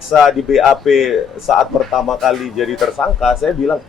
diperiksa di BAP saat pertama kali jadi tersangka, saya bilang,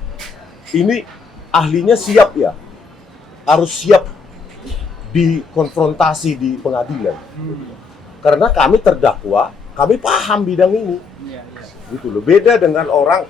ini ahlinya siap ya, harus siap dikonfrontasi di pengadilan. Karena kami terdakwa, kami paham bidang ini. Gitu loh. Beda dengan orang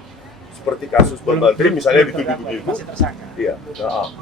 seperti kasus Bang Bantri misalnya dituduh begitu. Masih tersangka. Iya,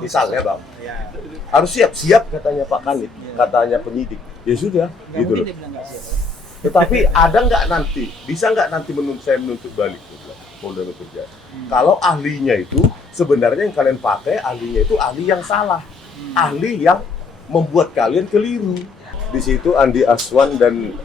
misalnya Bang. Ya. Harus siap katanya Pak Kanit, katanya penyidik. Ya sudah, Nggak gitu mungkin loh. dia bilang nggak siap. Tetapi ada nggak nanti, bisa nggak nanti saya menuntut balik Polda Metro Jaya? Kalau ahlinya itu sebenarnya yang kalian pakai ahlinya itu ahli yang salah, ahli yang membuat kalian keliru. Di situ Andi Aswan dan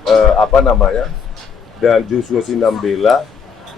dan Joshua Sinambela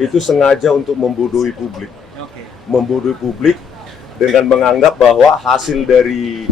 itu sengaja untuk membodohi publik. Membodohi publik dengan menganggap bahwa hasil dari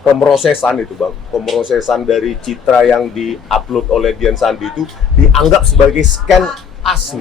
pemrosesan itu Bang, pemrosesan dari citra yang di-upload oleh Dian Sandi itu dianggap sebagai scan asli.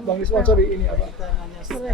Bang Risman, sorry ini apa?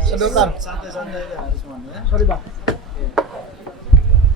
Sedotan. Santai-santai ya Risman ya. Sorry Bang.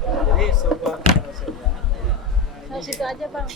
Jadi sebuah saja. Nah, situ aja Bang.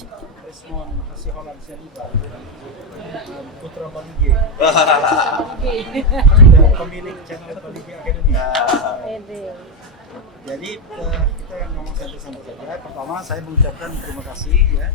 Risman Hasiholan Sianiba, putra Balige, dan pemilik channel Balige Academy. Ede. Jadi kita ngomong santai-santai saja. Pertama saya mengucapkan terima kasih ya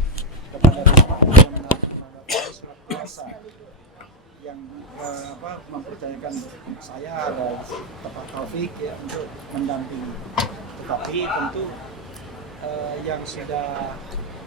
kepada Risman yang mendapat surat kuasa yang mempercayakan saya dan Bapak Taufik ya untuk mendampingi. Tetapi tentu yang sudah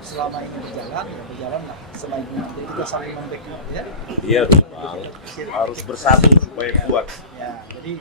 selama ini berjalan lah sebaiknya. Jadi kita saling membackup ya. Iya Bang, harus bersatu supaya kuat. Ya, jadi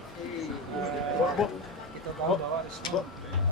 kita tahu bahwa Risman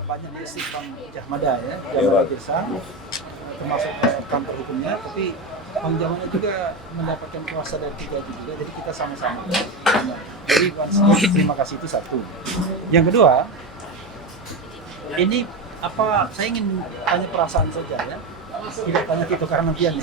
banyak di Istiqam Jahmada ya, Jahmada Desa, termasuk kantor hukumnya, tapi Bang Jamannya juga mendapatkan kuasa dari tiga itu juga, jadi kita sama-sama. Jadi terima kasih itu satu. Yang kedua, ini apa? Saya ingin tanya perasaan saja ya, tidak tanya Tito Karnavian.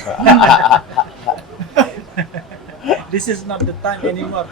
This is not the time anymore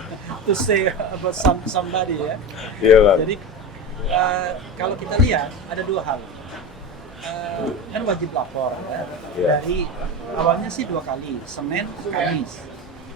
to say about somebody ya. Iya Bang. Jadi kalau kita lihat ada dua hal. Kan wajib lapor ya. Dari awalnya sih 2 kali, Senin, Kamis,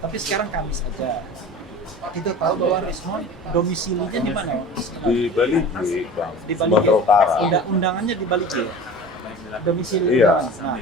tapi sekarang Kamis aja. Kita tahu bahwa Risman domisilinya di mana? Di Bali, Bang. Di Sumatera Utara. Undangannya di Balige. Domisili Iya. undangan. Nah,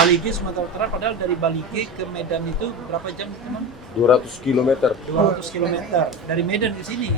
Balige Sumatera Utara, padahal dari Balige ke Medan itu berapa jam teman? 200 km. 200 km dari Medan ke sini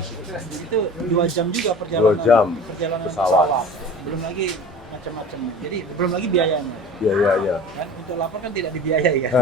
itu 2 jam juga perjalanan. 2 jam perjalanan pesawat. Belum lagi macam-macam. Jadi belum lagi biayanya. Iya. Kan untuk lapor kan tidak dibiayai kan.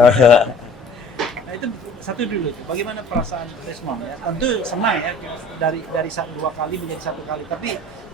Nah itu satu dulu. Bagaimana perasaan Risman ya? Tentu senang ya dari 2 kali menjadi 1 kali. Tapi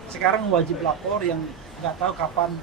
sekarang wajib lapor yang nggak tahu kapan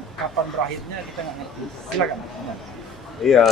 berakhirnya kita nggak ngerti. Silakan. Iya,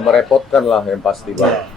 merepotkan lah yang pasti Bang.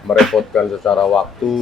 Merepotkan secara waktu,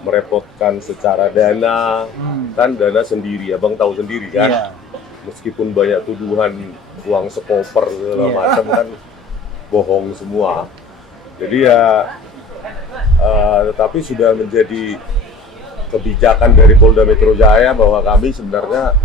merepotkan secara dana. Kan dana sendiri, Abang tahu sendiri kan. Iya. Meskipun banyak tuduhan uang sekoper segala macam kan bohong semua. Jadi ya, tetapi sudah menjadi kebijakan dari Polda Metro Jaya bahwa kami sebenarnya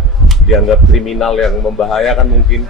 dianggap kriminal yang membahayakan mungkin.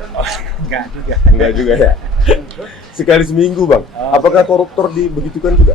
Enggak juga ya. Sekali seminggu Bang. Apakah koruptor dibegitukan juga?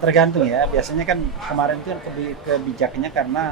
Tergantung ya. Biasanya kan kemarin itu kan kebijakannya karena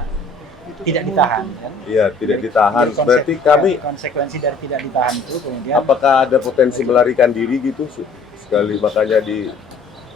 tidak ditahan kan? Iya, tidak ditahan. Berarti kami konsekuensi dari tidak ditahan itu kemudian apakah ada potensi melarikan diri gitu? Sekali makanya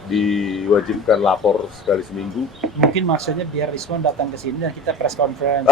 diwajibkan lapor sekali seminggu. Mungkin maksudnya biar Risman datang ke sini dan kita press conference.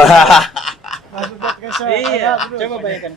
Iya, coba bayangkan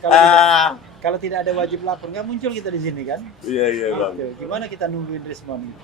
kalau tidak ada wajib lapor nggak muncul kita di sini kan? Iya Bang. Gimana kita nungguin Risman gitu?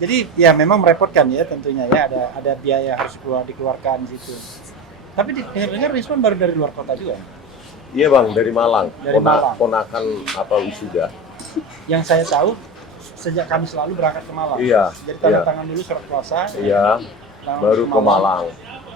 Jadi ya memang merepotkan ya tentunya ya ada biaya harus dikeluarkan di situ. Tapi dengar-dengar Rismon baru dari luar kota juga. Iya bang, dari Malang. Dari Malang. Ponakan apa wisuda. Yang saya tahu sejak Kamis lalu berangkat ke Malang. Iya. Jadi tanda Iya. tangan dulu surat kuasa. Iya. Baru ke Malang.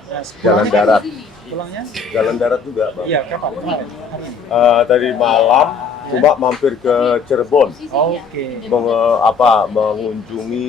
Nah, Jalan pulangnya- darat. Pulangnya? Jalan darat juga bang. Iya, kapan? Kemarin? Hari ini? Tadi malam cuma mampir ke Cirebon. Oke. Mengunjungi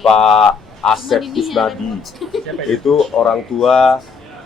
Pak Asep Kusnadi. Siapa itu? Itu orang tua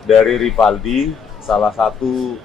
dari Rivaldi, salah satu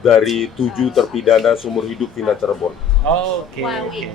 dari 7 terpidana seumur hidup Vina Cirebon. Oke.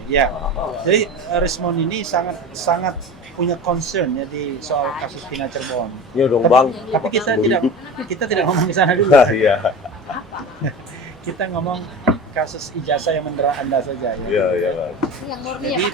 Ya. Jadi Rismon ini sangat punya concern ya di soal kasus Vina Cirebon. Iya dong bang. Tapi kita Seumur tidak tidak ngomong ke sana dulu. hidup. Iya, Kita ngomong kasus ijazah yang mendera Anda saja ya. iya, iya bang. Yang murni Jadi ya.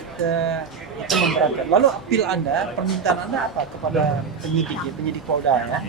itu memberatkan. Lalu appeal Anda, permintaan Anda apa kepada penyidik Polda ya?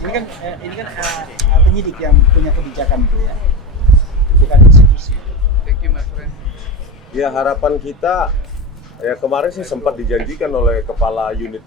Ini kan penyidik yang punya kebijakan itu ya, bukan institusi. Thank you my friend. Ya harapan kita, ya kemarin sih sempat dijanjikan oleh kepala unit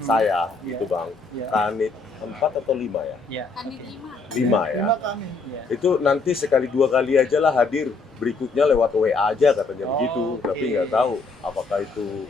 saya, Iya. itu bang, Iya. Kanit 4 atau 5 ya? Ya. Kanit oke. 5 ya. Terima kami. Ya. Itu nanti sekali 2 kali aja lah hadir, berikutnya lewat WA aja katanya Oh, begitu. oke. Tapi nggak tahu apakah itu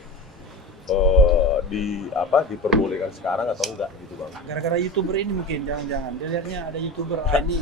diperbolehkan sekarang atau enggak gitu bang. Gara-gara YouTuber ini mungkin jangan-jangan dia lihatnya ada YouTuber ini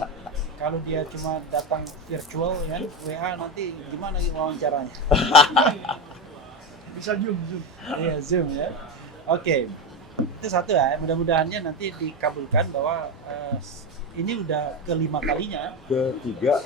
kalau dia cuma datang virtual kan WA nanti gimana wawancaranya? Bisa zoom. Iya Zoom ya. Oke. Itu satu ya. Mudah-mudahannya nanti dikabulkan bahwa ini udah kelima kalinya. Ketiga,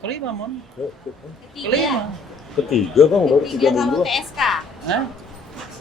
Kelima mon. Ketiga. ketiga bang, baru 3 Ketiga minggu. kalau TSK. Hah?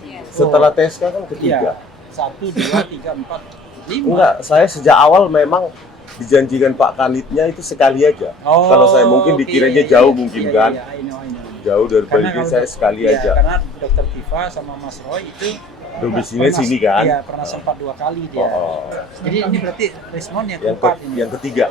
Iya. Setelah TSK kan ketiga. Iya. 1, 2, 3, 4, 5. Enggak, saya sejak awal memang dijanjikan Pak Kanitnya itu sekali aja. Oh, Kalau saya mungkin oke. dikiranya jauh mungkin Iya, kan. Iya, I know. Jauh dari Karena Bali kalau saya sekali iya, aja. Karena Dokter Tifa sama Mas Roy itu Domisilinya sini kan? Iya, pernah sempat 2 kali dia. Oh. Jadi ini berarti Rismon yang Yang, keempat ini. yang ketiga,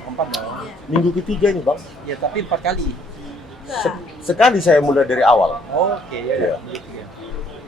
Keempat dong. minggu ketiga nih bang. Ya, tapi 4 kali. Sekali saya mulai dari awal. Oke, ya. Iya. Begitu ya.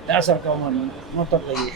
Dasar kamu ngotot lagi.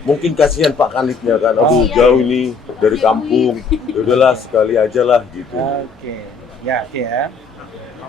Mungkin kasihan Pak Kanitnya kan, aduh Oh. jauh ini dari kampung. Yaudahlah sekali aja lah gitu. Oke. Ya, oke ya.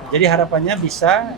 Jadi harapannya bisa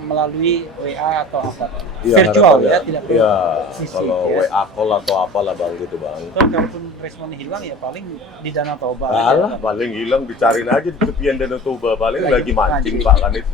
melalui WA atau apa? Iya, Virtual harapannya. ya, tidak perlu Iya, fisik kalau ya. WA call atau apalah bang gitu bang. Atau kalaupun responnya hilang ya paling di Danau Toba. Alah, paling hilang dicariin aja di tepian Danau Toba, paling lagi mancing Pak Kanit.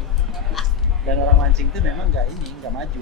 Dan orang mancing itu memang nggak maju.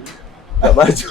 Nggak maju.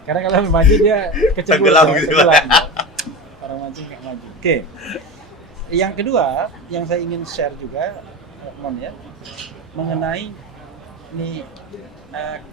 Karena kalau maju dia kecebur. Tenggelam gitu lah. tenggelam. Orang mancing nggak maju. Oke. Yang kedua yang saya ingin share juga, Mon ya, mengenai ini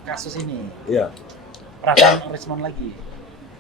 kasus ini. Iya. Perasaan Rismon lagi.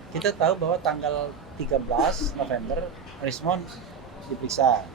Kita tahu bahwa tanggal 13 November Rismon diperiksa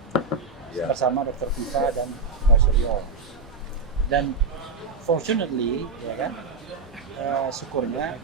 Iya. bersama Dr. Tifa dan Pak Suryo. Dan fortunately, ya kan, syukurnya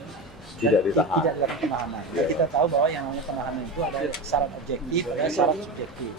Tidak ditahan. Tidak dilakukan penahanan. Dan Iya. kita tahu bahwa yang namanya penahanan itu ada syarat objektif, ada syarat subjektif.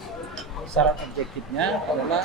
Syarat objektifnya adalah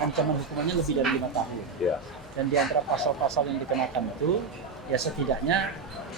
ancaman hukumannya lebih dari 5 tahun. Iya. Dan di antara pasal-pasal yang dikenakan itu, ya setidaknya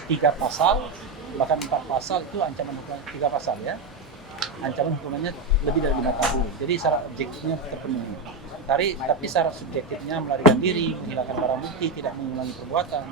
3 pasal, bahkan 4 pasal itu ancaman hukuman 3 pasal ya. Ancaman hukumannya lebih dari 5 tahun. Jadi syarat objektifnya terpenuhi. Tapi syarat subjektifnya melarikan diri, menghilangkan barang bukti, tidak mengulangi perbuatan.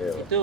Iya. Itu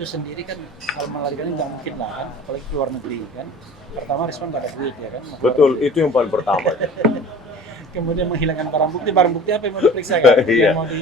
sendiri kan kalau melarikan ini nggak mungkin lah kan, apalagi keluar negeri kan. Pertama Rismon nggak ada duit ya kan. Betul, itu yang paling pertama. Kemudian menghilangkan barang bukti apa yang mau diperiksa kan? Iya. Yang mau di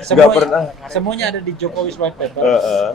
Nggak pernah. semuanya ada di Jokowi's White Paper.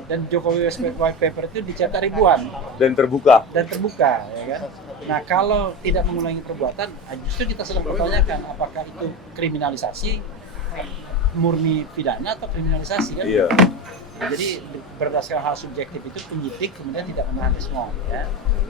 Dan Jokowi's White Paper itu dicetak ribuan Dan terbuka. dan terbuka ya kan. Nah kalau tidak mengulangi perbuatan, justru kita sedang pertanyakan apakah itu kriminalisasi murni pidana atau kriminalisasi kan? Iya. Jadi berdasarkan hal subjektif itu penyidik kemudian tidak menahan semua ya.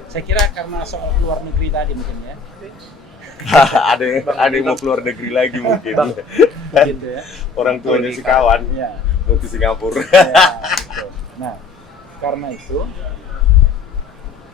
Saya kira karena soal luar negeri tadi mungkin ya. ada yang mau keluar negeri lagi mungkin. Begitu ya. Orang tuanya si kawan Ya. mau ke Singapura. Ya, betul. Nah, karena itu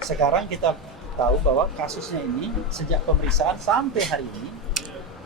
sekarang kita tahu bahwa kasusnya ini sejak pemeriksaan sampai hari ini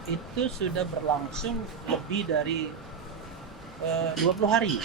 itu sudah berlangsung lebih dari 20 hari.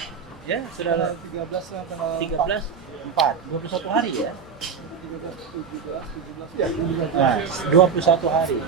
Ya, sudah 13 tanggal 13, 4, 21 hari ya. 13, 17, 17 ya. Nah, 21 hari.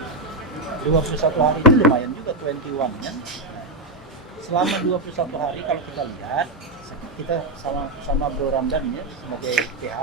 21 hari itu lumayan juga 21 kan. Selama 21 hari kalau kita lihat, kita sama Bro Ramdan ya sebagai PH,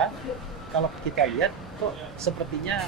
kalau kita lihat kok sepertinya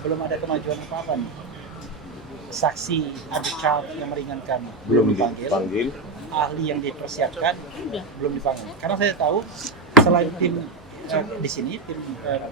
belum ada kemajuan apa-apa nih. Saksi ada charge yang meringankan Belum dipanggil. dipanggil. Ahli yang dipersiapkan udah belum dipanggil. Karena saya tahu selain tim di sini tim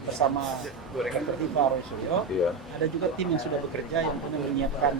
bersama Dr. Diva Roy Suryo, Iya. ada juga tim yang sudah bekerja yang punya menyiapkan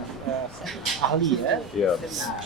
ahli ya. Iya. Nah,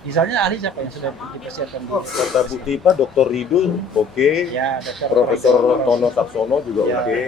misalnya ahli siapa yang sudah dipersiapkan? Kata Bu Tipa, Dr. Ridul oke. Ya, Dr. Profesor Tono Saksono juga Ya. oke.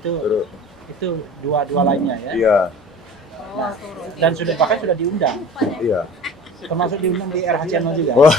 Itu Terus, itu dua lainnya ya. iya, Nah, dan sudah bahkan sudah diundang, iya. termasuk diundang di RH Channel juga. Wah,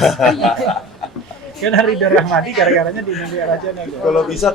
Kan Ridho Rahmadi gara-garanya diundang di RH Channel. juga. kalau bisa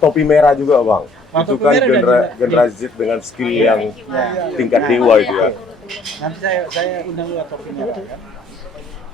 topi merah juga bang. Oh, Itu topi kan merah dan juga- generasi Z dengan skill yang tingkat Nah, dewa itu ya. Nanti saya undang juga topi merah kan.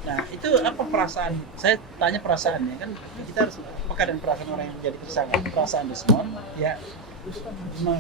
Nah, itu apa perasaan? Saya tanya perasaannya kan kita harus peka dengan perasaan orang yang menjadi tersangka. Perasaan Desmond ya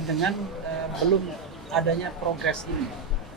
dengan belum adanya progres ini.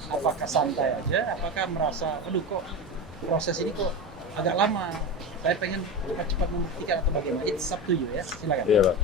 Apakah santai aja? Apakah merasa, aduh kok proses ini kok agak lama? Saya pengen cepat membuktikan atau bagaimana? It's up to you ya. Silakan. Iya bang.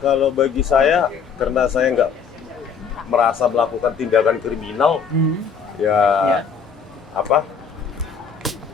Kalau bagi saya, karena saya nggak merasa melakukan tindakan kriminal, ya Iya. apa?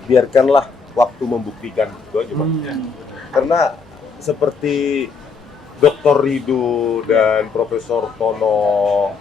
Biarkanlah waktu membuktikan itu aja bang. Karena seperti Dr. Rido dan Profesor Tono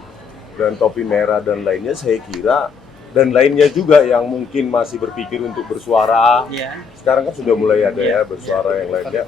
dan Topi Merah dan lainnya, saya kira dan lainnya juga yang mungkin masih berpikir untuk bersuara. Iya. Sekarang kan sudah mulai ada Iya. ya bersuara yang lainnya.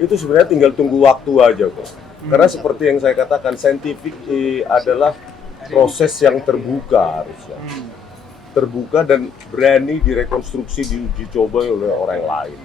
Itu sebenarnya tinggal tunggu waktu aja kok. Karena seperti yang saya katakan, saintifik adalah proses yang terbuka harusnya. Terbuka dan berani direkonstruksi, diuji coba oleh orang lain.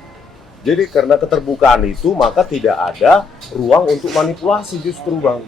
Jadi karena keterbukaan itu, maka tidak ada ruang untuk manipulasi justru bang.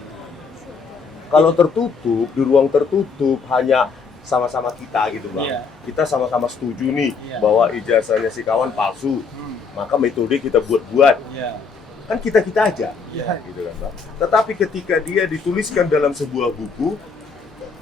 Kalau tertutup, di ruang tertutup hanya sama-sama kita gitu bang. Iya. Kita sama-sama setuju nih Iya. bahwa ijazahnya si kawan palsu. Maka metode kita buat-buat. Iya. Kan kita-kita aja. Iya. Gitu kan bang. Tetapi ketika dia dituliskan dalam sebuah buku,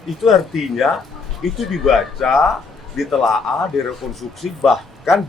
itu artinya itu dibaca, ditelaah, direkonstruksi bahkan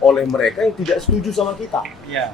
oleh mereka yang tidak setuju sama kita. Iya.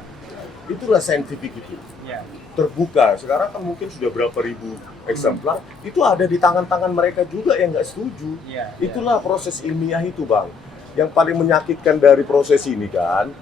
Itulah saintifik itu. Iya. Terbuka. Sekarang kan mungkin sudah berapa ribu eksemplar. Itu ada di tangan-tangan mereka juga yang nggak setuju. Iya. Itulah proses ilmiah itu bang. Yang paling menyakitkan dari proses ini kan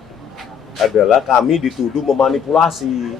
adalah kami dituduh memanipulasi.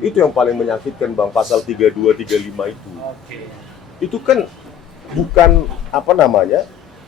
Itu yang paling menyakitkan bang, pasal 32, 35 itu. Oke. Itu kan bukan apa namanya,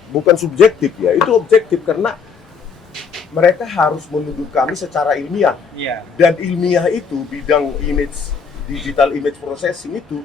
bukan subjektif ya, itu objektif karena mereka harus menuduh kami secara ilmiah. Iya. Dan ilmiah itu, bidang digital image processing itu,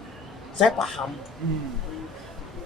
saya paham.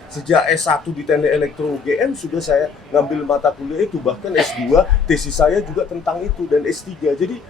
Sejak S1 di Teknik Elektro UGM sudah saya ngambil mata kuliah itu, bahkan S2 tesis saya juga tentang itu dan S3. Jadi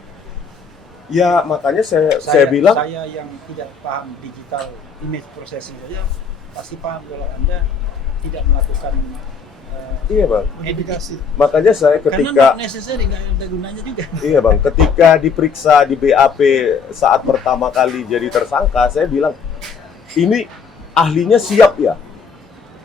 ya makanya saya bilang saya yang tidak paham digital image processing saja pasti paham kalau Anda tidak melakukan iya bang. Modifikasi. Makanya saya karena ketika not necessary, nggak ada gunanya juga. iya bang, ketika diperiksa di BAP saat pertama kali jadi tersangka, saya bilang ini ahlinya siap ya,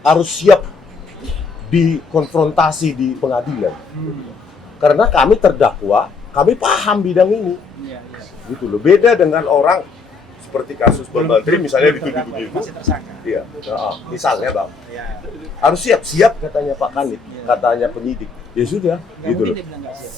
harus siap dikonfrontasi di pengadilan. Karena kami terdakwa, kami paham bidang ini. Iya, iya. Gitu loh. Beda dengan orang seperti kasus Bang Badri misalnya Belum dituduh terdakwa, begitu. masih tersangka. Iya, misalnya bang, Iya. harus siap katanya Pak Kanit, katanya penyidik. Ya sudah, Nggak gitu mungkin loh. dia bilang nggak siap.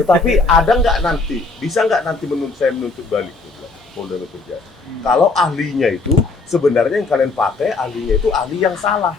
Tetapi ada nggak nanti, bisa nggak nanti saya menuntut balik gitu, Polda Metro Jaya. Kalau ahlinya itu sebenarnya yang kalian pakai ahlinya itu ahli yang salah,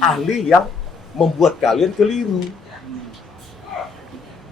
ahli yang membuat kalian keliru.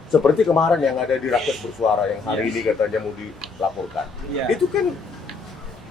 Seperti kemarin yang ada di Rakyat Bersuara yang hari ini katanya mau dilaporkan. Iya. Itu kan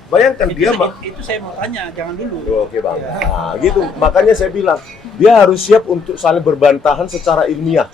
bayangkan dia itu saya mau tanya, jangan dulu. Oke bang. Iya. Nah gitu, makanya saya bilang dia harus siap untuk saling berbantahan secara ilmiah.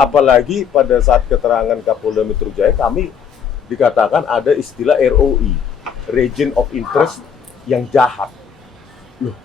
Apalagi pada saat keterangan Kapolda Metro Jaya kami dikatakan ada istilah ROI, Region of Interest yang jahat. Loh,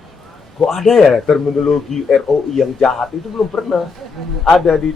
kok ada ya terminologi ROI yang jahat, itu belum pernah ada di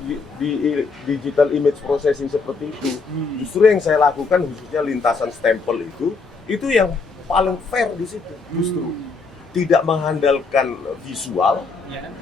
digital image processing seperti itu. Justru yang saya lakukan khususnya lintasan stempel itu yang paling fair di situ, justru tidak mengandalkan visual,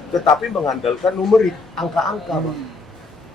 tetapi mengandalkan numerik, angka-angka, Bang.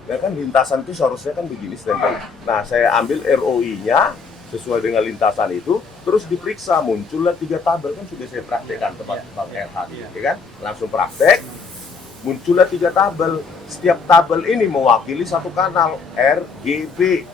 Ya kan lintasan itu seharusnya kan begini stempel. Nah, saya ambil ROI-nya sesuai dengan lintasan itu, terus diperiksa, muncullah 3 tabel, kan sudah saya praktekkan tempat RH, ya kan? Langsung praktek, muncullah 3 tabel. Setiap tabel ini mewakili satu kanal RGB.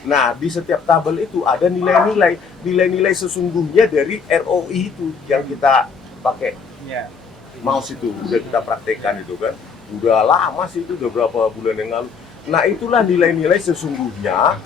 Nah, di setiap tabel itu ada nilai-nilai sesungguhnya dari ROI itu yang kita pakai. Mouse itu udah kita praktekkan itu kan. Udah lama sih, itu udah berapa bulan yang lalu. Nah, itulah nilai-nilai sesungguhnya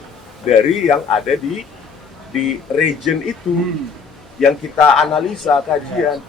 dari yang ada di region itu yang kita analisa kajian.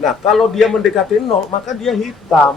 Nah, kalau dia mendekati 0, maka dia hitam.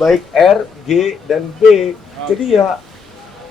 Baik R, G, dan B. Jadi ya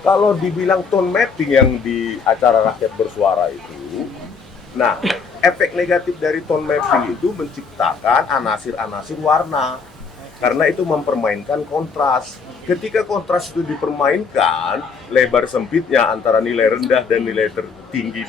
kalau dibilang tone mapping yang di acara Rakyat Bersuara itu, nah, efek negatif dari tone mapping itu menciptakan anasir-anasir warna. Karena itu mempermainkan kontras. Ketika kontras itu dipermainkan, lebar sempitnya antara nilai rendah dan nilai tertinggi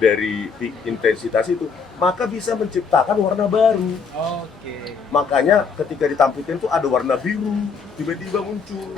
dari intensitas itu, maka bisa menciptakan warna baru. Makanya ketika ditampilkan itu ada warna biru, tiba-tiba muncul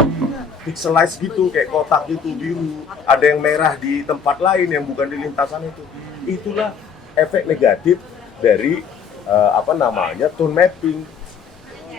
pixelize gitu, kayak kotak gitu biru. Ada yang merah di tempat lain yang bukan di lintasan itu. Itulah efek negatif dari tone mapping.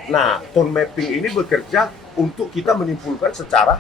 Nah, tone mapping ini bekerja untuk kita menyimpulkan secara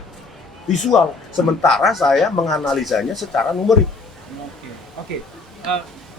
visual, sementara saya menganalisanya secara numerik.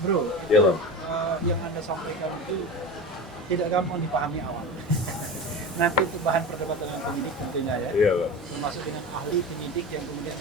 Bro, Ya, Bang. yang Anda sampaikan itu tidak gampang dipahami awal. Nanti untuk bahan perdebatan dengan penyidik tentunya ya, Iya, Bang. termasuk dengan ahli penyidik yang kemudian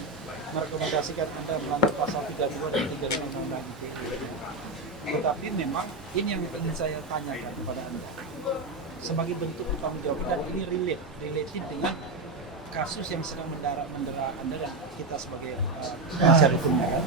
merekomendasikan Anda melanggar pasal 32 dan 35 Undang-Undang ITE. Tetapi memang ini yang ingin saya tanyakan kepada Anda. Sebagai bentuk bertanggung jawab, dan ini related dengan kasus yang sedang mendera Anda dan kita sebagai penasihat hukumnya,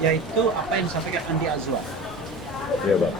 yaitu apa yang disampaikan Andi Azwan. Iya, Bang.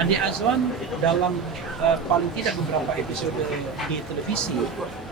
Andi Azwan dalam paling tidak beberapa episode di televisi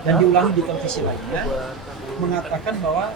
dan diulangi di televisi lainnya mengatakan bahwa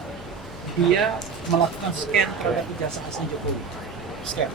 dia melakukan scan terhadap ijazah asli Jokowi. Scan.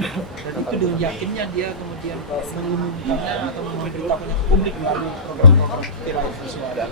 Dan itu dengan yakinnya dia kemudian mengumumkannya atau memberitahukannya ke publik melalui program-program viral suara.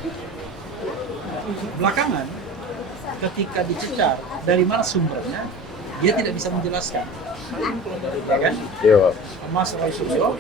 Belakangan, ketika dicecar dari mana sumbernya, dia tidak bisa menjelaskan, ya kan? Iya, Bang. Mas Roy Suryo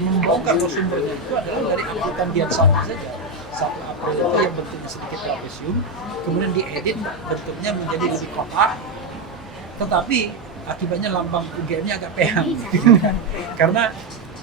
membongkar bahwa sumbernya itu adalah dari angkutan dia sama saja. 1 April itu yang bentuknya sedikit trapesium, kemudian diedit bentuknya menjadi lebih kotak, tetapi akibatnya lambang UGM-nya agak peyang. Karena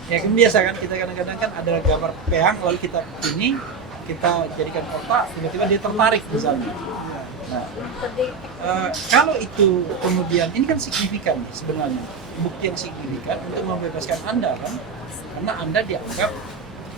ya kan biasa kan, kita kadang-kadang kan ada gambar peyang lalu kita jadikan kotak, tiba-tiba dia tertarik misalnya. Nah, kalau itu kemudian, ini kan signifikan sebenarnya, bukti yang signifikan untuk membebaskan Anda kan, karena Anda dianggap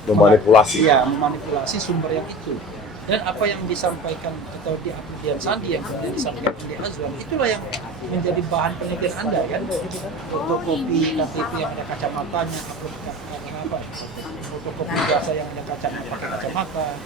Memanipulasi. ya, memanipulasi sumber yang itu. Dan apa yang disampaikan atau Dian Sandi yang kemudian disampaikan oleh Azwan, itulah yang menjadi bahan penelitian Anda kan. Fotokopi KTP yang ada kacamatanya, fotokopi jasa yang ada kacamata pakai kacamata,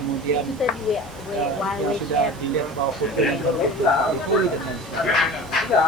kemudian Kita di yang sudah dilihat bahwa foto yang berbeda itu dan lain sebagainya.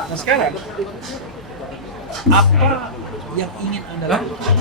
Nah sekarang apa yang ingin Anda lakukan?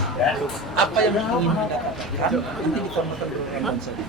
Apa yang ingin Anda katakan? Nanti dikomentari oleh saja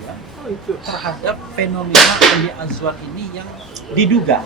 terhadap fenomena Andi Azwan ini yang diduga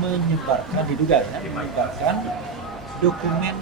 menyebarkan dokumen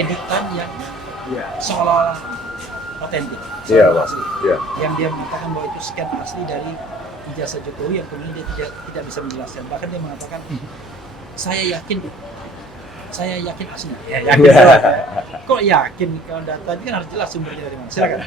editan yang seolah otentik. Iya, Bang. Iya. Yang dia mengatakan bahwa itu scan asli dari ijazah Jokowi yang kemudian dia tidak bisa menjelaskan. Bahkan dia mengatakan, saya yakin aslinya. Ya, yakin. Kok yakin? Kalau data ini kan harus jelas sumbernya dari mana. Silakan.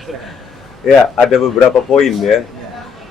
Ya, ada beberapa poin ya.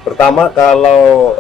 Pertama, kalau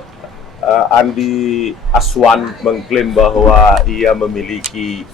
Andi Azwan mengklaim bahwa ia memiliki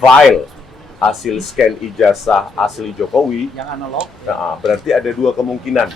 file hasil scan ijazah asli Jokowi, Yang analog. nah, berarti ada 2 kemungkinan,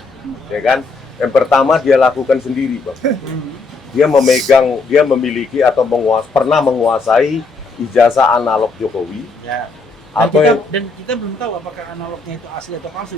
ya kan? Yang pertama dia lakukan sendiri, Bang. Dia memiliki atau pernah menguasai ijazah analog Jokowi Ya. atau Dan kita belum tahu apakah analognya itu asli atau palsu.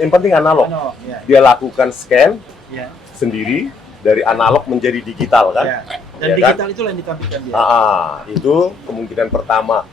yang penting analog. Analog, ya. Dia lakukan scan Ya. sendiri dari analog menjadi digital kan. Ya. Dan Ya digital itulah yang ditampilkan dia. Itu kemungkinan pertama.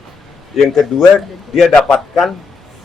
Yang kedua, dia dapatkan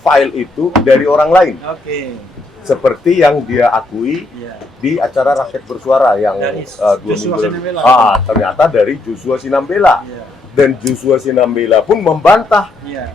file itu dari orang lain. Oke. Seperti yang dia akui Ya. di acara Rakyat Bersuara yang Dari 2 Joshua minggu Sinambela. lalu. Ternyata dari Joshua Sinambela. Ya. Dan Joshua Sinambela pun membantah. Ya.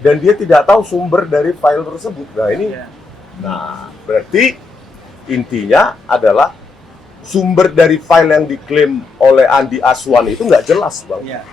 Dan dia tidak tahu sumber dari file tersebut. Nah ini, Ya. berarti intinya adalah sumber dari file yang diklaim oleh Andi Aswan itu nggak jelas, Bang. Ya.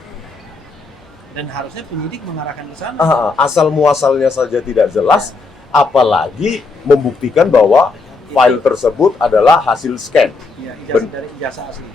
Dan harusnya penyidik mengarahkan ke sana. Asal muasalnya saja tidak jelas, apalagi membuktikan bahwa file tersebut adalah hasil scan. Ya, dari ijazah asli.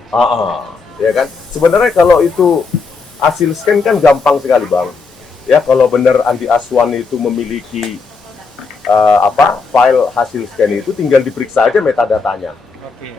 Ya kan? Sebenarnya kalau itu hasil scan kan gampang sekali, Bang. Ya, kalau benar Andi Aswan itu memiliki file hasil scan itu tinggal diperiksa aja metadatanya. Oke.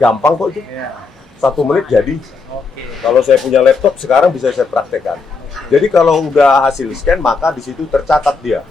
Gampang kok itu. Ya. 1 menit jadi. Oke. Kalau saya punya laptop sekarang bisa saya praktekkan. Jadi kalau udah hasil scan maka di situ tercatat dia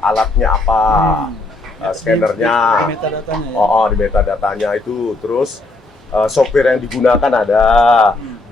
alatnya apa, scannernya, Di metadatanya ya. di metadatanya itu, terus software yang digunakan ada,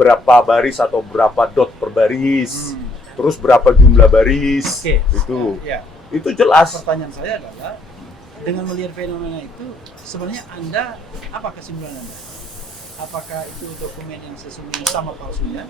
berapa baris atau berapa dot per baris, terus berapa jumlah baris, Oke. itu jelas. Pertanyaan saya adalah, dengan melihat fenomena itu, sebenarnya Anda, apa kesimpulan Anda? Apakah itu dokumen yang sesungguhnya sama palsunya,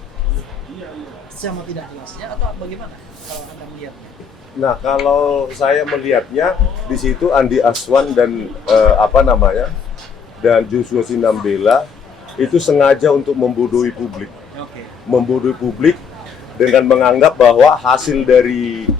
sama tidak jelasnya, atau bagaimana kalau Anda melihatnya? Nah, kalau saya melihatnya di situ Andi Aswan dan dan Joshua Sinambela itu sengaja untuk membodohi publik. Oke. Membodohi publik dengan menganggap bahwa hasil dari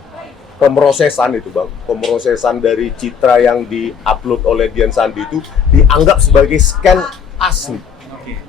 pemrosesan itu, Bang, pemrosesan dari citra yang diupload oleh Dian Sandi itu dianggap sebagai scan asli. Oke.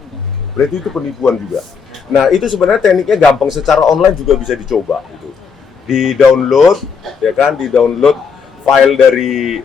Berarti itu penipuan juga. Nah, itu sebenarnya tekniknya gampang, secara online juga bisa dicoba gitu. Di-download, ya kan, di-download file dari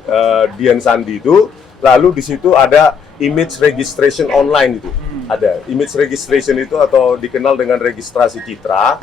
Dian Sandi itu, lalu di situ ada image registration online itu. Ada image registration itu atau dikenal dengan registrasi citra.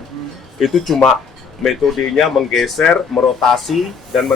Itu cuma metodenya menggeser, merotasi dan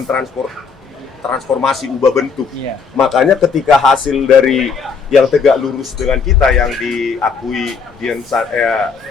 transformasi ubah bentuk. Iya. Makanya ketika hasil dari yang tegak lurus dengan kita yang diakui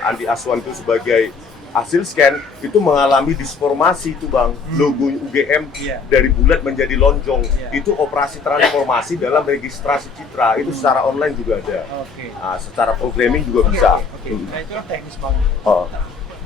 Andi Aswan itu sebagai hasil scan itu mengalami disformasi itu, Bang. Logo UGM dari bulat menjadi lonjong. Itu operasi transformasi dalam registrasi citra. Itu secara online juga ada. Oke. Nah, secara programming juga bisa. Oke. Nah, itu kan teknis banget.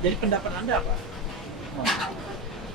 Jadi pendapat Anda apa?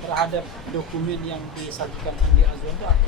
Terhadap dokumen yang disajikan Andi Aswan itu apa?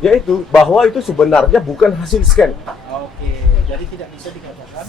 Yaitu bahwa itu sebenarnya bukan hasil scan. Oke, jadi tidak bisa dikatakan,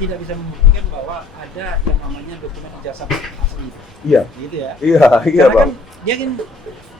tidak bisa membuktikan bahwa ada yang namanya dokumen ijazah asli. Iya. Gitu ya. Iya, Karena Bang. kan dia kan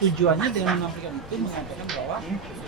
tujuannya dengan menampilkan itu mengatakan bahwa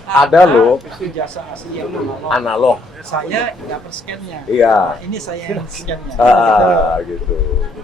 Ada loh ijazah asli yang analog. Saya dapat scan-nya. Iya. Nah, ini saya yang scan-nya. Gitu.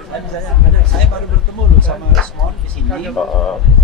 Saya misalnya saya baru bertemu loh sama Resmond di sini.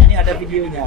Ini ada videonya.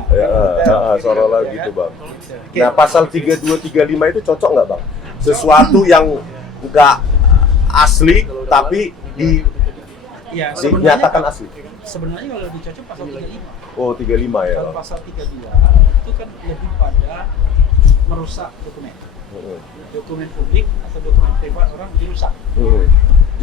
Seolah-olah Ya gitu, kan? Bang. Oke. Nah, pasal 3235 itu cocok nggak, Bang? Sesuatu yang nggak asli tapi Ya, dinyatakan asli. sebenarnya kalau dicocok pasal 35. Oh, 35 ya, Kalau Bang. pasal 32 itu kan lebih pada merusak dokumen. Dokumen publik atau dokumen privat orang dirusak.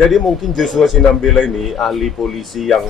Jadi mungkin Joshua Sinambela ini ahli polisi yang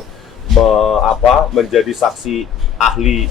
menjadi saksi ahli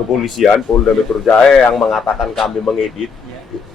kepolisian Polda Metro Jaya yang mengatakan kami mengedit,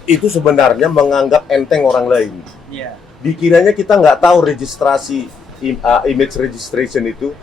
itu sebenarnya menganggap enteng orang lain. Ya. Dikiranya kita nggak tahu registrasi image registration itu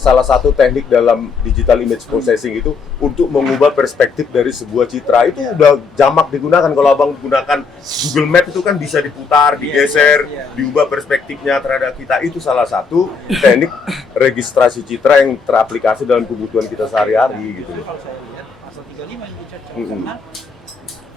salah satu teknik dalam digital image processing itu untuk mengubah perspektif dari sebuah citra. Itu udah jamak digunakan. Kalau Abang gunakan Google Map itu kan bisa diputar, digeser, diubah perspektifnya terhadap kita. Itu salah satu teknik registrasi citra yang teraplikasi dalam kebutuhan kita sehari-hari gitu. Kalau saya lihat pasal 35 yang dicocok karena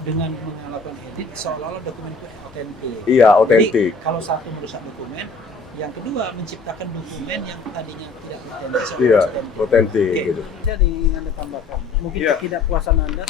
dengan melakukan edit seolah-olah dokumen itu otentik. Iya, otentik. Jadi kalau satu merusak dokumen, yang kedua menciptakan dokumen yang tadinya tidak otentik. Iya, otentik gitu. Jadi ingin Anda tambahkan, mungkin ketidakpuasan Anda.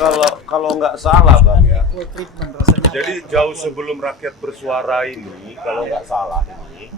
Kalau nggak salah, Bang, ya. Equal treatment rasanya. Jadi jauh sebelum Rakyat Bersuara ini, kalau nggak salah ini,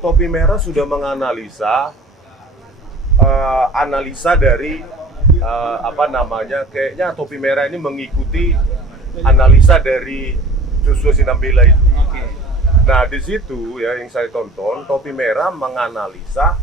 Topi Merah sudah menganalisa analisa dari kayaknya Topi Merah ini mengikuti analisa dari Joshua Sinambela itu. Oke. Nah, di situ ya yang saya tonton, Topi Merah menganalisa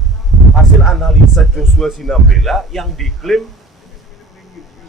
hasil analisa Joshua Sinambela yang diklaim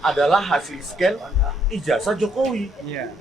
adalah hasil scan ijazah Jokowi. Iya.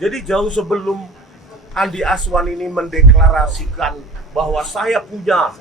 Jadi jauh sebelum Andi Aswan ini mendeklarasikan bahwa saya punya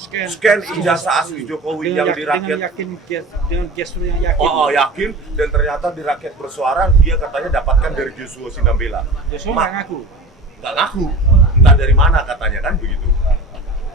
scan ijazah asli Jokowi yang dengan dirakyat. yakin, dengan gestur yang yakin. Oh, yakin, dan ternyata di rakyat bersuara dia katanya dapatkan dari Joshua Sinambela. Joshua nggak ngaku. Nggak ngaku, entah dari mana katanya kan begitu.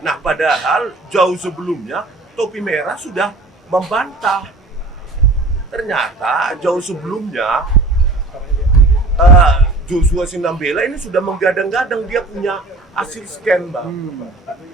Nah, padahal jauh sebelumnya Topi Merah sudah membantah. Ternyata jauh sebelumnya Joshua Sinambela ini sudah menggadang-gadang dia punya hasil scan, Bang.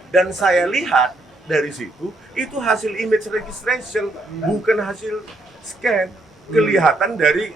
Dan saya lihat dari situ itu hasil image registration, bukan hasil scan. Kelihatan dari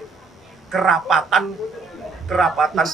kerapatan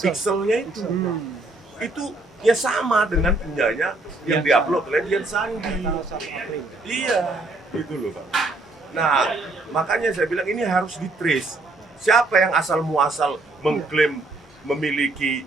pikselnya itu. Itu ya sama dengan punyanya yang diupload oleh Dian Sandi. Iya, itu loh, Bang. Nah, makanya saya bilang ini harus di-trace. Siapa yang asal muasal mengklaim memiliki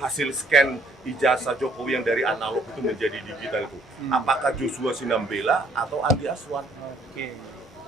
hasil scan ijazah Jokowi yang dari analog itu menjadi digital itu? Apakah Joshua Sinambela atau Andi Aswan? Oke.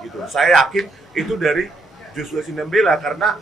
Gitu. Saya yakin itu dari Joshua Sinambela karena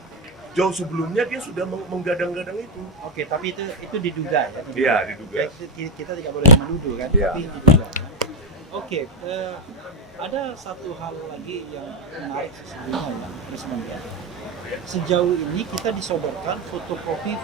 jauh sebelumnya dia sudah menggadang-gadang itu. Oke, tapi itu diduga ya. Iya, diduga. Kita tidak boleh menuduh kan, Iya. tapi diduga. Oke, ada satu hal lagi yang menarik sesungguhnya ya, Risman ya. Sejauh ini kita disodorkan fotokopi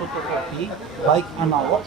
baik analog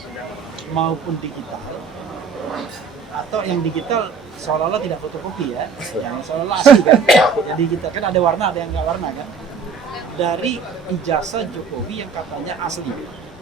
maupun digital, atau yang digital seolah-olah tidak fotokopi ya, yang seolah-olah asli kan. Yang digital kan ada warna, ada yang nggak warna kan. Dari ijazah Jokowi yang katanya asli,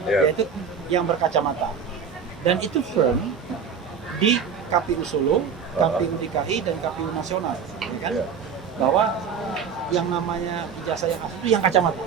yaitu yang berkacamata, dan itu firm di KPU Solo, KPU DKI dan KPU Nasional, ya kan? Bahwa yang namanya ijazah yang asli itu yang kacamata.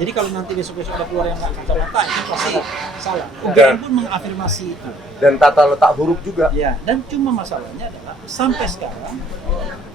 Jadi kalau nanti besok-besok ada keluar yang nggak kacamata itu pasti salah. UGM pun mengafirmasi itu. Dan tata letak huruf juga. Ya, dan cuma masalahnya adalah sampai sekarang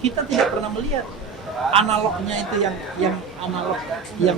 kita tidak pernah melihat analognya itu yang analog yang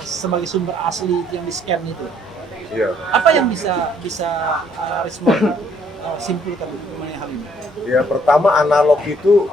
sebagai sumber asli yang di scan itu. Iya. Apa yang bisa Risman simpulkan mengenai hal ini? Ya, pertama analog itu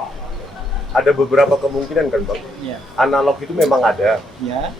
ada beberapa kemungkinan kan, Bang. Iya. Analog itu memang ada, Ya.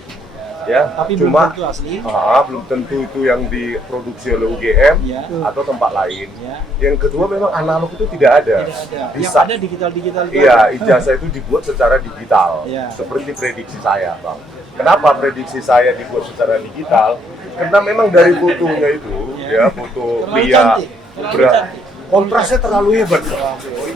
ya. Tapi Cuma belum tentu asli. belum tentu itu yang diproduksi oleh UGM Ya. atau tempat lain. Ya. Yang kedua memang analog itu tidak ada. Tidak ada. Yang Bisa. ada digital itu. Iya, ada. ijazah itu dibuat secara digital, Iya. seperti prediksi saya, Bang. Kenapa prediksi saya dibuat secara digital? Karena memang dari fotonya itu, Iya. ya foto Terlalu Lia, cantik. Terlalu cantik. kontrasnya terlalu hebat, Bang.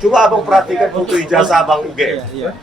Coba abang perhatikan foto ijazah abang UGM. Iya.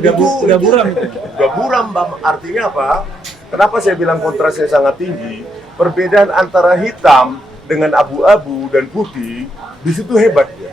Udah buram itu. Udah buram, Bang. Artinya apa? Kenapa saya bilang kontrasnya sangat tinggi? Perbedaan antara hitam dengan abu-abu dan putih di situ hebat ya.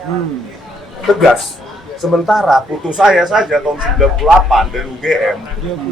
Tegas. Sementara foto saya saja tahun 98 dari UGM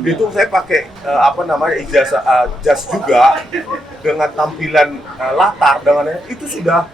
itu saya pakai ijazah jas juga dengan tampilan latar dengan itu sudah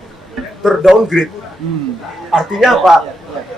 terdowngrade. Artinya apa?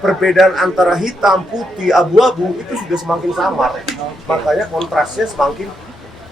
Perbedaan antara hitam, putih, abu-abu itu sudah semakin samar. Makanya kontrasnya semakin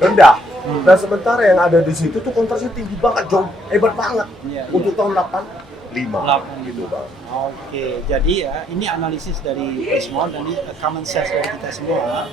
rendah. Nah, sementara yang ada di situ tuh kontrasnya tinggi banget, jauh hebat banget. Iya. Untuk tahun 85 gitu, Bang. Oke, jadi ya ini analisis dari Rismon dan ini common sense dari kita semua.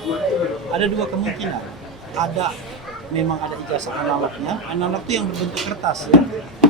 Ada dua kemungkinan. Ada memang ada ijazah analognya. Analog itu yang berbentuk kertas ya.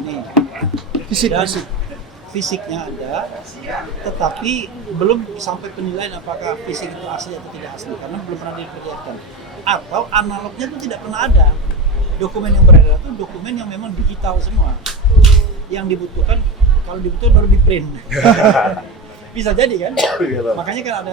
Nih. Fisik. Fisiknya ada, tetapi belum sampai penilaian apakah fisik itu asli atau tidak asli karena belum pernah diperlihatkan. Atau analognya itu tidak pernah ada. Dokumen yang beredar itu dokumen yang memang digital semua. Yang dibutuhkan kalau dibutuhkan baru di print. Bisa jadi kan? Iya, Bang. Makanya kan ada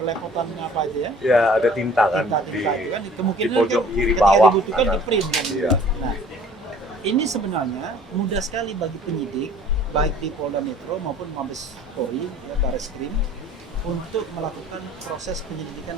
pelepotan apa aja ya? Ya, ada tinta kan Tinta itu kan kemungkinan di pojok kan kiri ketika bawah dibutuhkan kanan. di print kan. Iya. Nah, ini sebenarnya mudah sekali bagi penyidik baik di Polda Metro maupun Mabes Polri, ya, Barreskrim untuk melakukan proses penyidikan.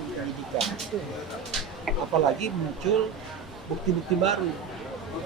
Apalagi muncul bukti-bukti baru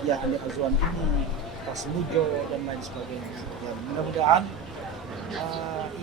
yang Andi Azwan ini tas mujo dan lain sebagainya. Ya, mudah-mudahan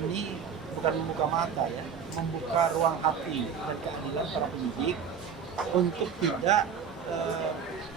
ini bukan membuka mata ya, membuka ruang hati dan keadilan para penyidik untuk tidak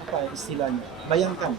apa ya istilahnya. Bayangkan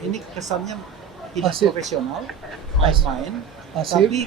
ini kesannya tidak Pasif. profesional, main-main, Pasif. tapi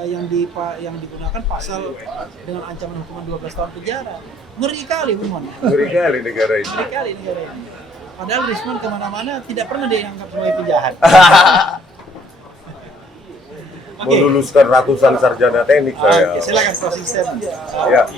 yang digunakan pasal dengan ancaman hukuman 12 tahun penjara. Ngeri kali, Bung. Ngeri kali negara ini. Ngeri kali negara ini. Padahal Risman kemana-mana tidak pernah dianggap sebagai penjahat. Oke. Meluluskan ratusan sarjana teknik saya. Oke, silakan closing statement. Ya.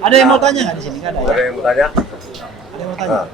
Ada yang mau tanya nggak di sini? Nggak ada. Ada Ya? yang mau tanya? Ada yang mau tanya? Nah,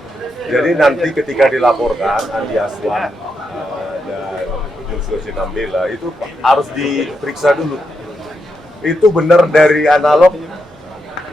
jadi nanti ketika dilaporkan Andi Aswan dan Joshua Sinambela itu harus diperiksa dulu. Itu benar dari analog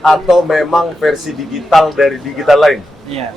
atau memang versi digital dari digital lain? Iya.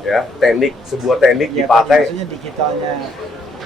Ya, sebuah teknik Ya, dipakai. maksudnya digitalnya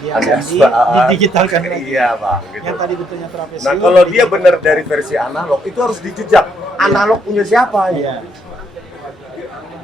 dia Andi akan Aswan. digitalkan lagi. Iya, Bang. Gitu. Yang tadi betulnya trapesium. Nah, kalau dia benar dari versi analog, itu harus dijejak. Analog punya siapa? Iya.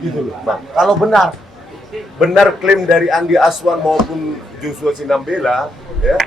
Gitu loh, Bang. Kalau benar klaim dari Andi Aswan maupun Joshua Sinambela, ya,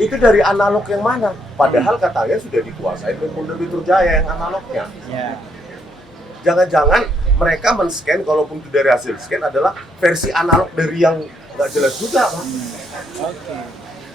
itu dari analog yang mana? Padahal katanya sudah dikuasai oleh Polda Metro Jaya yang analognya. Iya. Jangan-jangan mereka men-scan, kalaupun itu dari hasil scan adalah versi analog dari yang nggak jelas juga, Bang. Oke.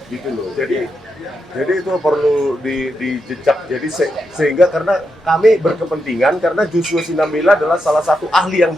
Gitu loh. Jadi itu perlu dijejak. Jadi sehingga karena kami berkepentingan karena Joshua Sinambela adalah salah satu ahli yang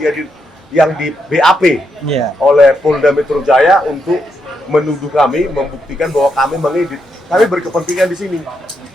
di BAP Iya. oleh Polda Metro Jaya untuk menuduh kami, membuktikan bahwa kami mengedit. Kami berkepentingan di sini,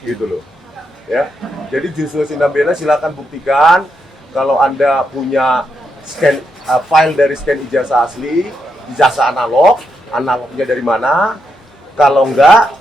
gitu loh. Ya, jadi Joshua Sinambela silakan buktikan kalau Anda punya scan file dari scan ijazah asli, ijazah analognya dari mana? Kalau enggak,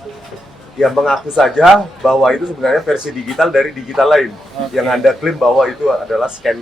ya mengaku saja bahwa itu sebenarnya versi digital dari digital lain yang Anda klaim bahwa itu adalah scan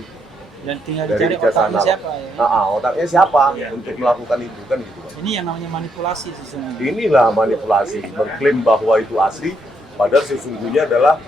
Dan tinggal dari dicari ijazah otaknya analog. siapa ya. Otaknya siapa untuk melakukan itu kan gitu. Ini yang namanya manipulasi sesungguhnya. Inilah manipulasi, mengklaim bahwa itu asli, padahal sesungguhnya adalah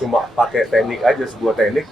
cuma pakai teknik aja, sebuah teknik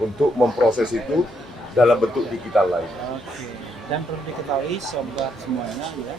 untuk memproses itu dalam bentuk digital lain. Oke. Dan perlu diketahui sobat semuanya ya,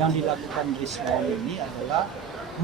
yang dilakukan Risman ini adalah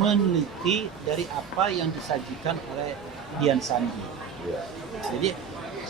meneliti dari apa yang disajikan oleh Dian Sandi. Ya. Jadi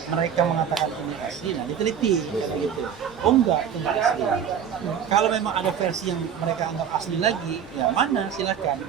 mereka mengatakan ini asli, nah diteliti kalau gitu. Oh enggak, itu enggak asli. Kalau memang ada versi yang mereka anggap asli lagi, ya mana silakan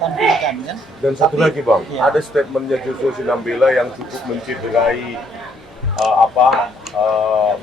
tampilkan kan. Dan satu Tapi, lagi Bang, ya. ada statementnya Joshua Sinambela yang cukup mencederai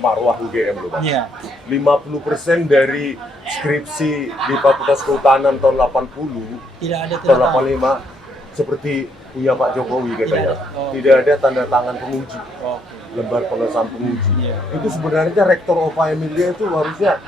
marwah UGM loh Bang. Iya. 50% dari skripsi di Fakultas Kehutanan tahun 80, Tidak ada tahun tanda 85 seperti punya Pak Jokowi katanya. Oh. Tidak ada tanda tangan penguji, Oke. lembar pengesahan penguji. Iya. Itu sebenarnya Rektor Ova Emilia itu harusnya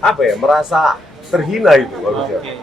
apa ya, merasa terhina itu harusnya. Oke.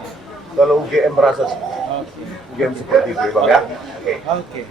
Kalau UGM merasa Oke. UGM seperti itu ya Bang ya. Oke. Oke.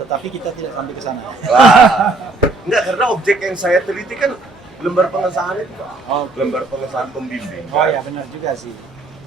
Tetapi kita tidak sampai ke sana. Wah. Enggak, karena objek yang saya teliti kan lembar pengesahan itu Pak. Oke. Lembar pengesahan pembimbing. Oh ya benar juga sih.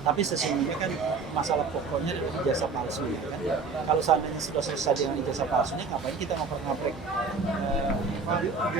Tapi sesungguhnya kan masalah pokoknya adalah ijazah palsu ya kan. Kalau seandainya sudah selesai dengan ijazah palsunya, ngapain kita ngoprek-ngoprek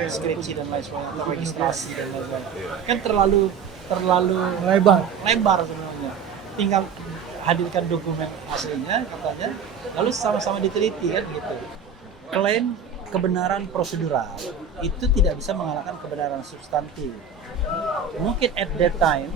skripsi dan lain sebagainya atau registrasi dan lain sebagainya. Kan terlalu lebar sebenarnya. Tinggal hadirkan dokumen aslinya katanya, lalu sama-sama diteliti kan gitu. Klaim kebenaran prosedural itu tidak bisa mengalahkan kebenaran substantif. Mungkin at that time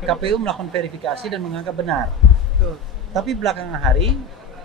KPU melakukan verifikasi dan menganggap benar. Tapi belakangan hari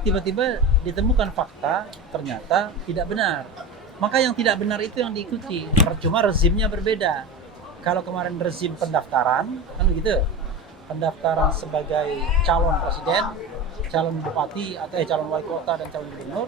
tiba-tiba ditemukan fakta ternyata tidak benar. Maka yang tidak benar itu yang diikuti. Percuma rezimnya berbeda. Kalau kemarin rezim pendaftaran kan begitu. Pendaftaran sebagai calon presiden, calon bupati atau calon wali kota dan calon gubernur.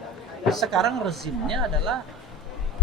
Sekarang rezimnya adalah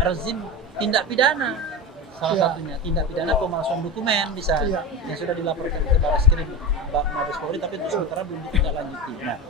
rezim tindak pidana. Salah satunya tindak pidana pemalsuan dokumen bisa yang sudah dilaporkan ke Baris Krim Mabes Polri tapi untuk sementara belum ditindaklanjuti. Nah,